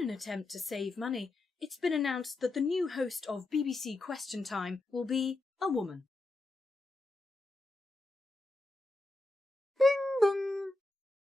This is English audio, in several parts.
In an attempt to save money, it's been announced that the new host of BBC Question Time will be a woman. Ding dong!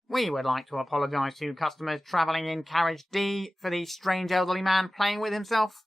We would like to apologise to customers travelling in carriage D for the strange elderly man playing with himself.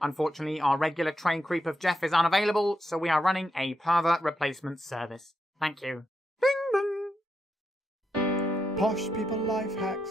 Unfortunately, our regular train creep of Jeff is unavailable, so we are running a pervert replacement service. Thank you. Ding dong! Posh People Life Hacks.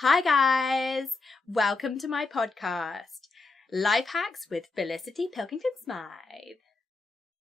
Hi guys! Welcome to my podcast, Life Hacks with Felicity Pilkington-Smythe.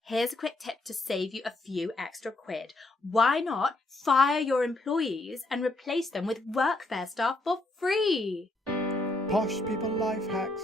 Here's a quick tip to save you a few extra quid. Why not fire your employees and replace them with workfare staff for free? Posh People Life Hacks.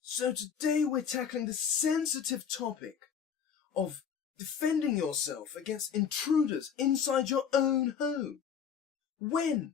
So today we're tackling the sensitive topic of defending yourself against intruders inside your own home. When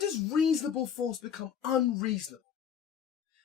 does reasonable force become unreasonable?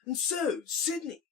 And so, Sydney,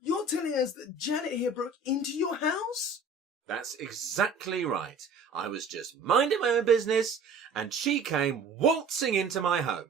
you're telling us that Janet here broke into your house? That's exactly right. I was just minding my own business, and she came waltzing into my home.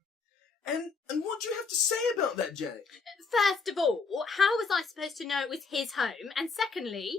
And what do you have to say about that, Janet? First of all, how was I supposed to know it was his home? And secondly,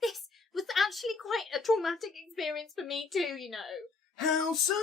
this was actually quite a traumatic experience for me too, you know. How so?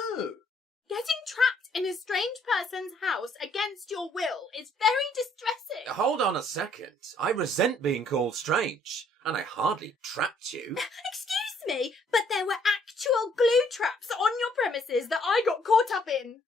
Getting trapped in a strange person's house against your will is very distressing. Hold on a second. I resent being called strange, and I hardly trapped you. Excuse me, but there were actual glue traps on your premises that I got caught up in.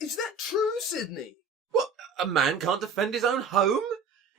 Is that true, Sydney? What, a man can't defend his own home?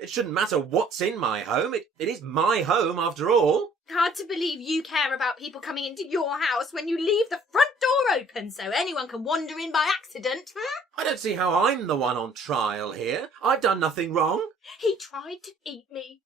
It shouldn't matter what's in my home. It is my home, after all. Hard to believe you care about people coming into your house when you leave the front door open so anyone can wander in by accident. I don't see how I'm the one on trial here. I've done nothing wrong. He tried to eat me.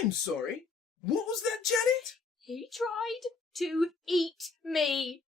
I'm sorry. What was that, Janet? He tried to eat me.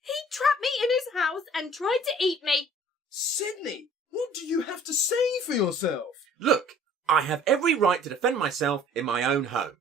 He trapped me in his house and tried to eat me. Sydney, what do you have to say for yourself? Look, I have every right to defend myself in my own home.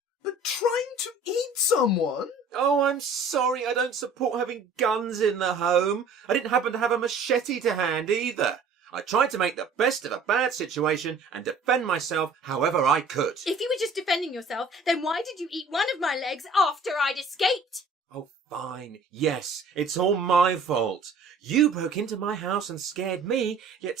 But trying to eat someone? Oh, I'm sorry. I don't support having guns in the home. I didn't happen to have a machete to hand either. I tried to make the best of a bad situation and defend myself however I could. If you were just defending yourself, then why did you eat one of my legs after I'd escaped? Oh, fine. Yes, it's all my fault. You broke into my house and scared me, yet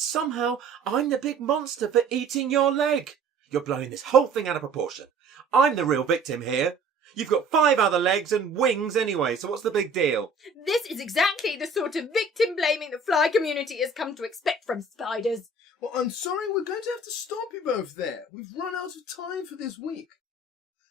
somehow I'm the big monster for eating your leg. You're blowing this whole thing out of proportion. I'm the real victim here. You've got 5 other legs and wings anyway, so what's the big deal? This is exactly the sort of victim blaming the fly community has come to expect from spiders. Well, I'm sorry, we're going to have to stop you both there. We've run out of time for this week.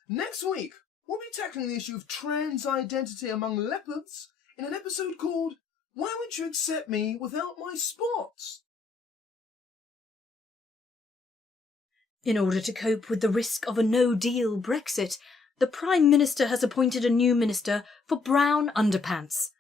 Next week, we'll be tackling the issue of trans identity among leopards in an episode called Why Won't You Accept Me Without My Spots? In order to cope with the risk of a no-deal Brexit, the Prime Minister has appointed a new minister for brown underpants.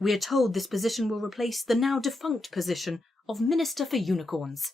We are told this position will replace the now defunct position of Minister for Unicorns.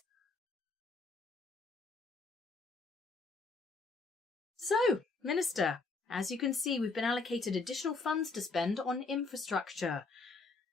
So, Minister, as you can see, we've been allocated additional funds to spend on infrastructure.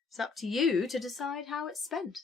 It's up to you to decide how it's spent.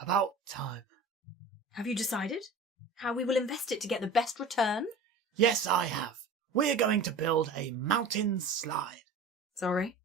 About time. Have you decided how we will invest it to get the best return? Yes, I have. We're going to build a mountain slide. Sorry?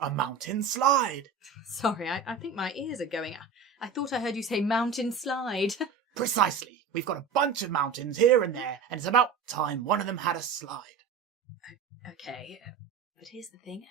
A mountain slide. Sorry, I think my ears are going. I thought I heard you say mountain slide. Precisely. We've got a bunch of mountains here and there, and it's about time one of them had a slide. Okay, but here's the thing.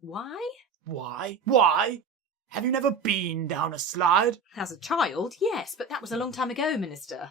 Why? Why? Why? Have you never been down a slide? As a child, yes, but that was a long time ago, Minister.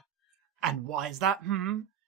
And why is that,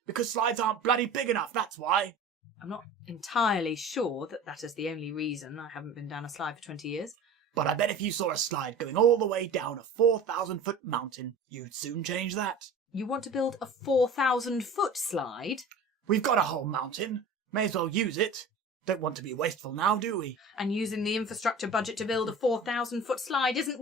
Because slides aren't bloody big enough, that's why. I'm not entirely sure that is the only reason I haven't been down a slide for 20 years. But I bet if you saw a slide going all the way down a 4,000-foot mountain, you'd soon change that. You want to build a 4,000-foot slide? We've got a whole mountain. May as well use it. Don't want to be wasteful now, do we? And using the infrastructure budget to build a 4,000-foot slide isn't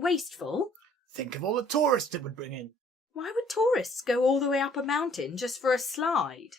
wasteful? Think of all the tourists it would bring in. Why would tourists go all the way up a mountain just for a slide?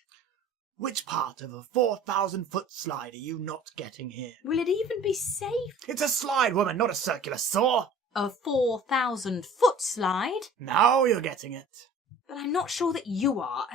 Which part of a 4,000-foot slide are you not getting here? Will it even be safe? It's a slide, woman, not a circular saw. A 4,000-foot slide? Now you're getting it. But I'm not sure that you are.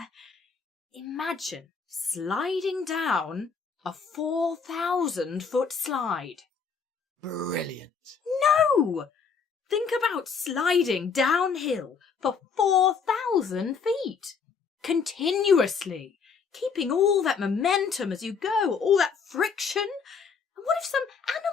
Imagine sliding down a 4,000-foot slide. Brilliant. No! Think about sliding downhill for 4,000 feet. Continuously. Keeping all that momentum as you go, all that friction. And what if some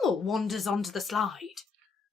animal wanders onto the slide?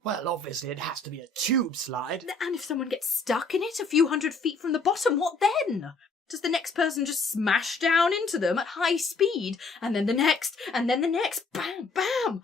Well, obviously it has to be a tube slide. And if someone gets stuck in it a few hundred feet from the bottom, what then? Does the next person just smash down into them at high speed, and then the next, and then the next, bam, bam?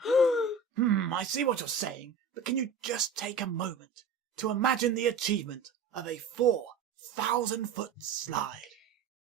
I see what you're saying, but can you just take a moment to imagine the achievement of a 4,000-foot slide?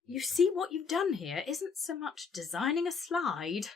You see, what you've done here isn't so much designing a slide,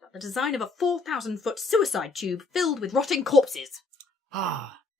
but the design of a 4,000-foot suicide tube filled with rotting corpses.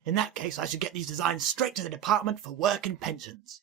In that case I should get these designs straight to the Department for Work and Pensions.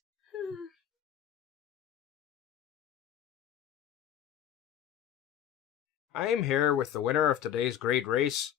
I'm here with the winner of today's great race.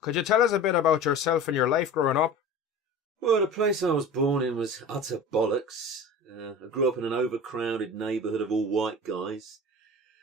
Could you tell us a bit about yourself and your life growing up? Well, the place I was born in was utter bollocks. I grew up in an overcrowded neighbourhood of all white guys.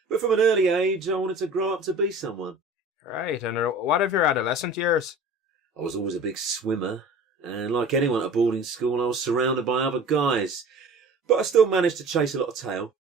But from an early age, I wanted to grow up to be someone. Right, and what of your adolescent years? I was always a big swimmer, and like anyone at a boarding school, I was surrounded by other guys. But I still managed to chase a lot of tail.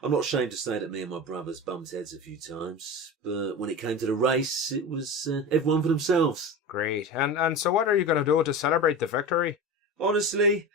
I'm not ashamed to say that me and my brothers bumped heads a few times, but when it came to the race, it was everyone for themselves. Great, and so what are you going to do to celebrate the victory? Honestly,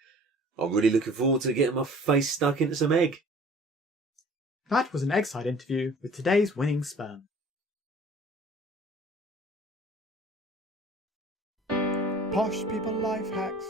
I'm really looking forward to getting my face stuck into some egg. That was an Eggside interview with today's winning sperm. Posh People Life Hacks.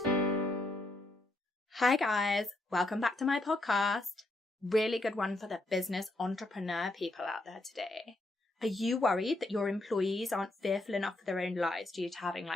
Hi guys, welcome back to my podcast. Really good one for the business entrepreneur people out there today. Are you worried that your employees aren't fearful enough for their own lives due to having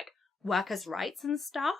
workers' rights and stuff?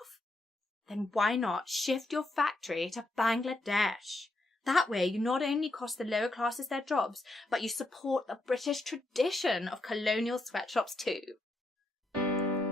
Then why not shift your factory to Bangladesh? That way you not only cost the lower classes their jobs, but you support the British tradition of colonial sweatshops too.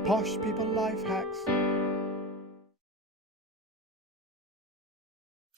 Posh People Life Hacks.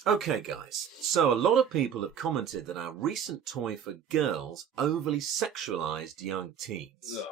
Okay guys, so a lot of people have commented that our recent toy for girls overly sexualised young teens. Ugh,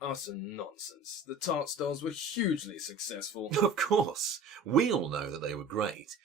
utter nonsense. The Tart dolls were hugely successful. Of course, we all know that they were great,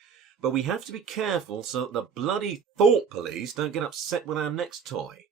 but we have to be careful so that the bloody thought police don't get upset with our next toy.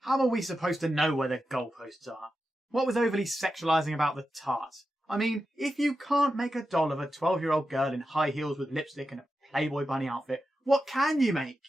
How are we supposed to know where the goalposts are? What was overly sexualising about the tart? I mean, if you can't make a doll of a 12-year-old girl in high heels with lipstick and a Playboy bunny outfit, what can you make?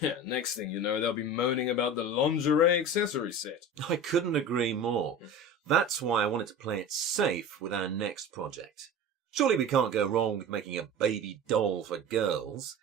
Yeah, next thing you know, they'll be moaning about the lingerie accessory set. I couldn't agree more. That's why I wanted to play it safe with our next project. Surely we can't go wrong with making a baby doll for girls.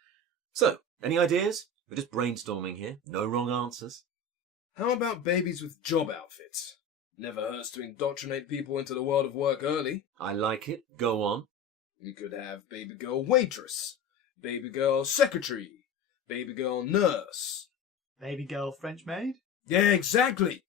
So, any ideas? We're just brainstorming here. No wrong answers. How about babies with job outfits? Never hurts to indoctrinate people into the world of work early. I like it. Go on. You could have baby girl waitress, baby girl secretary, baby girl nurse. Baby girl French maid? Yeah, exactly.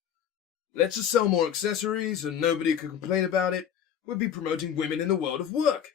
Let's just sell more accessories and nobody could complain about it. We'd be promoting women in the world of work.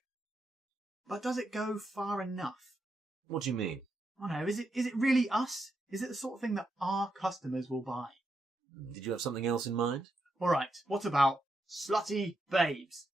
But does it go far enough? What do you mean? I know, is it really us? Is it the sort of thing that our customers will buy? Did you have something else in mind? Alright, what about slutty babes?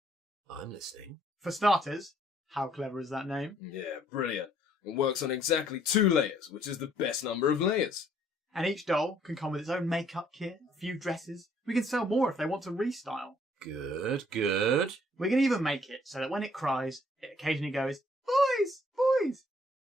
I'm listening. For starters, how clever is that name? Yeah, brilliant. It works on exactly 2 layers, which is the best number of layers. And each doll can come with its own makeup kit, a few dresses. We can sell more if they want to restyle. Good, good. We can even make it so that when it cries, it occasionally goes, boys, boys.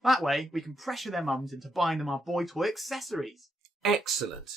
That way, we can pressure their mums into buying them our boy toy accessories. Excellent.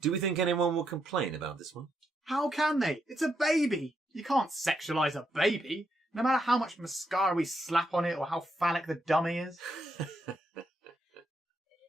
Do we think anyone will complain about this one? How can they? It's a baby. You can't sexualise a baby, no matter how much mascara we slap on it or how phallic the dummy is.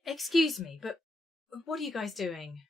Excuse me, but what are you guys doing?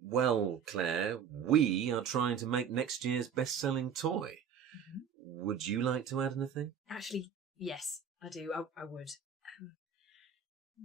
Well, Claire, we are trying to make next year's best-selling toy. Mm-hmm. Would you like to add anything? Actually, yes, I do. I would.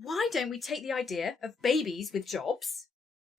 Why don't we take the idea of babies with jobs,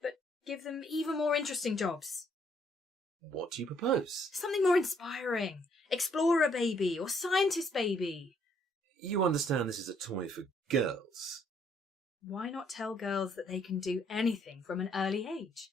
but give them even more interesting jobs? What do you propose? Something more inspiring. explorer baby or scientist baby. You understand this is a toy for girls. Why not tell girls that they can do anything from an early age?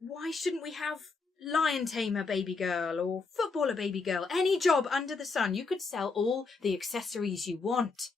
Why shouldn't we have lion tamer baby girl or footballer baby girl? Any job under the sun. You could sell all the accessories you want.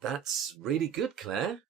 That's really good, Claire.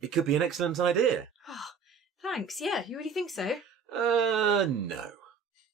It could be an excellent idea. Oh, thanks. Yeah, you really think so? No.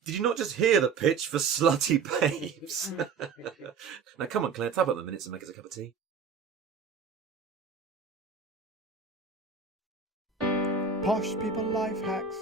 Did you not just hear the pitch for slutty babes? Now come on, Claire, tap up the minutes and make us a cup of tea. Posh people life hacks.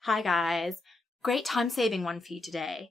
Hi guys. Great time-saving one for you today.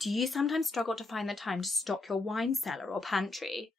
Do you sometimes struggle to find the time to stock your wine cellar or pantry?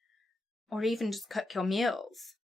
Or even just cook your meals?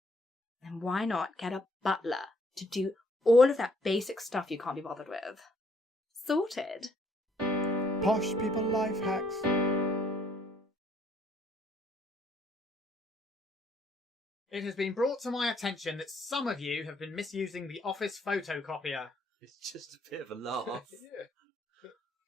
Then why not get a butler to do all of that basic stuff you can't be bothered with? Sorted. Posh people life hacks. It has been brought to my attention that some of you have been misusing the office photocopier. It's just a bit of a laugh.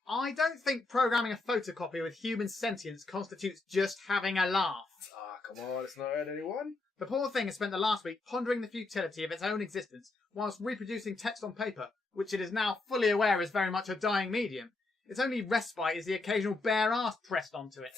I don't think programming a photocopier with human sentience constitutes just having a laugh. Ah, come on, it's not hurt anyone. The poor thing has spent the last week pondering the futility of its own existence whilst reproducing text on paper, which it is now fully aware is very much a dying medium. Its only respite is the occasional bare arse pressed onto it.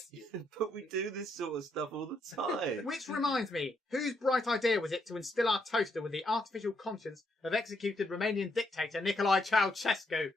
But we do this sort of stuff all the time. Which reminds me, whose bright idea was it to instill our toaster with the artificial conscience of executed Romanian dictator Nicolae Ceausescu?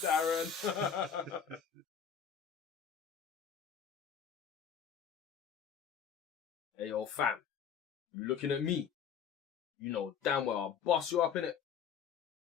Darren. Hey, yo, fam. You looking at me? You know damn well I'll boss you up, innit?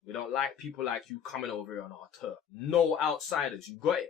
We don't like people like you coming over here on our turf. No outsiders, you got it?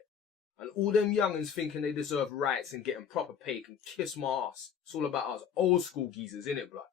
And all them young'uns thinking they deserve rights and getting proper pay can kiss my ass. It's all about us old school geezers, innit, blood?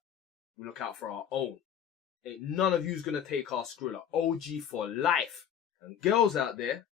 We look out for our own. Ain't none of you's gonna take our Skrilla. OG for life. And girls out there,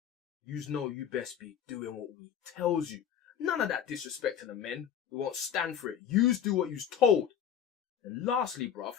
yous know you best be doing what we tells you. None of that disrespecting the men. We won't stand for it. Yous do what yous told. And lastly, bruv,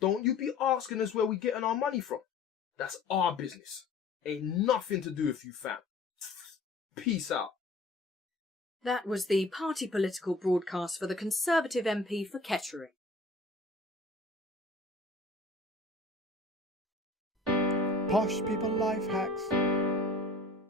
don't you be asking us where we getting our money from. That's our business. Ain't nothing to do with you, fam. Peace out. That was the party political broadcast for the Conservative MP for Kettering. Posh people life hacks.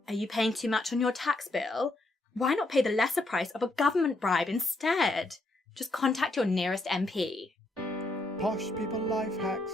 Are you paying too much on your tax bill? Why not pay the lesser price of a government bribe instead? Just contact your nearest MP. Posh people life hacks.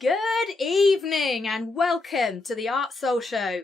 Good evening and welcome to the Art Soul Show.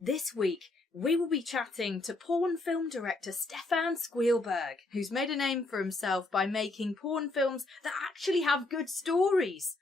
This week we will be chatting to porn film director Stefan Squeelberg, who's made a name for himself by making porn films that actually have good stories.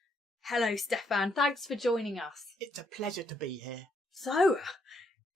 Hello Stefan, thanks for joining us. It's a pleasure to be here. So,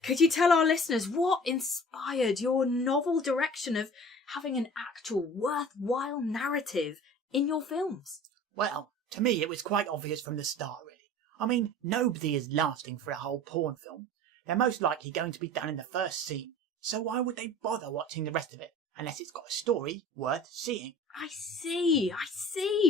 could you tell our listeners what inspired your novel direction of having an actual worthwhile narrative in your films? Well, to me it was quite obvious from the start, really. I mean, nobody is lasting for a whole porn film. They're most likely going to be done in the first scene, so why would they bother watching the rest of it, unless it's got a story worth seeing? I see,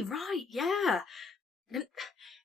right, yeah.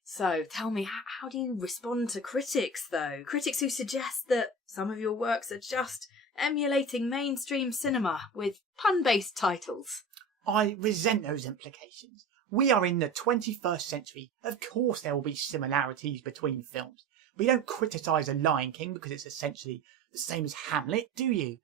So, tell me, how do you respond to critics, though? Critics who suggest that some of your works are just emulating mainstream cinema with pun-based titles. I resent those implications. We are in the 21st century. Of course there will be similarities between films. But you don't criticise The Lion King because it's essentially the same as Hamlet, do you?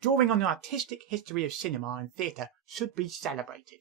Drawing on the artistic history of cinema and theatre should be celebrated.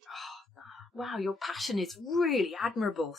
Wow, your passion is really admirable.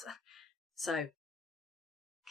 So,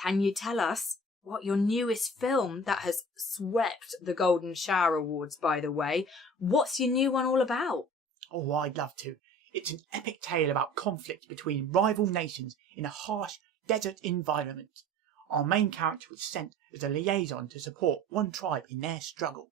can you tell us what your newest film that has swept the Golden Shower Awards, by the way, what's your new one all about? Oh, I'd love to. It's an epic tale about conflict between rival nations in a harsh desert environment. Our main character was sent as a liaison to support one tribe in their struggle.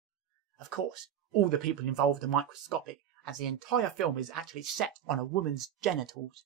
Of course, all the people involved are microscopic, as the entire film is actually set on a woman's genitals.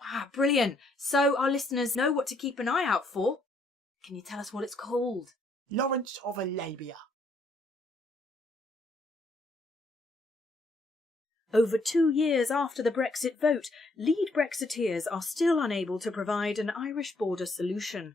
Wow, brilliant. So our listeners know what to keep an eye out for. Can you tell us what it's called? Lawrence of Arabia. Over 2 years after the Brexit vote, lead Brexiteers are still unable to provide an Irish border solution.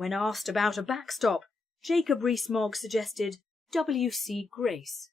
When asked about a backstop, Jacob Rees-Mogg suggested W.C. Grace.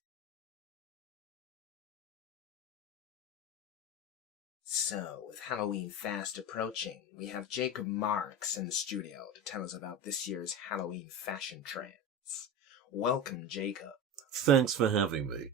So, with Halloween fast approaching, we have Jacob Marks in the studio to tell us about this year's Halloween fashion trends. Welcome, Jacob. Thanks for having me.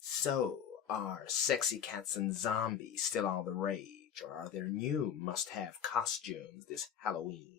So, are sexy cats and zombies still all the rage, or are there new must-have costumes this Halloween?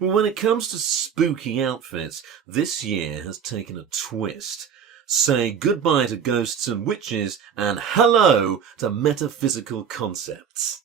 Well, when it comes to spooky outfits, this year has taken a twist. Say goodbye to ghosts and witches and hello to metaphysical concepts.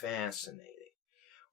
Fascinating.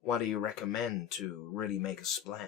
What do you recommend to really make a splash?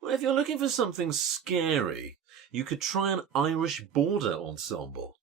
Well, if you're looking for something scary, you could try an Irish border ensemble.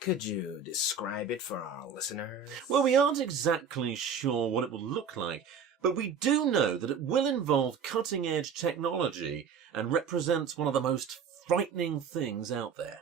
Could you describe it for our listeners? Well, we aren't exactly sure what it will look like, but we do know that it will involve cutting-edge technology and represents one of the most frightening things out there.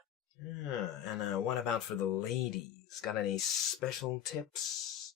And what about for the ladies? Got any special tips?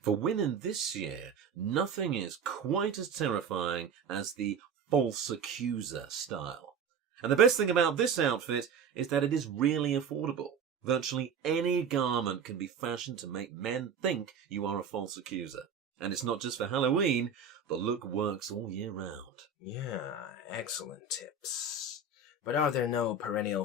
For women this year, nothing is quite as terrifying as the false accuser style. And the best thing about this outfit is that it is really affordable. Virtually any garment can be fashioned to make men think you are a false accuser. And it's not just for Halloween, the look works all year round. Yeah, excellent tips. But are there no perennial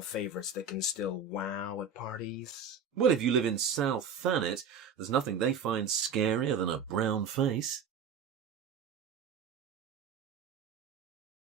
favorites that can still wow at parties? Well, if you live in South Thanet, there's nothing they find scarier than a brown face.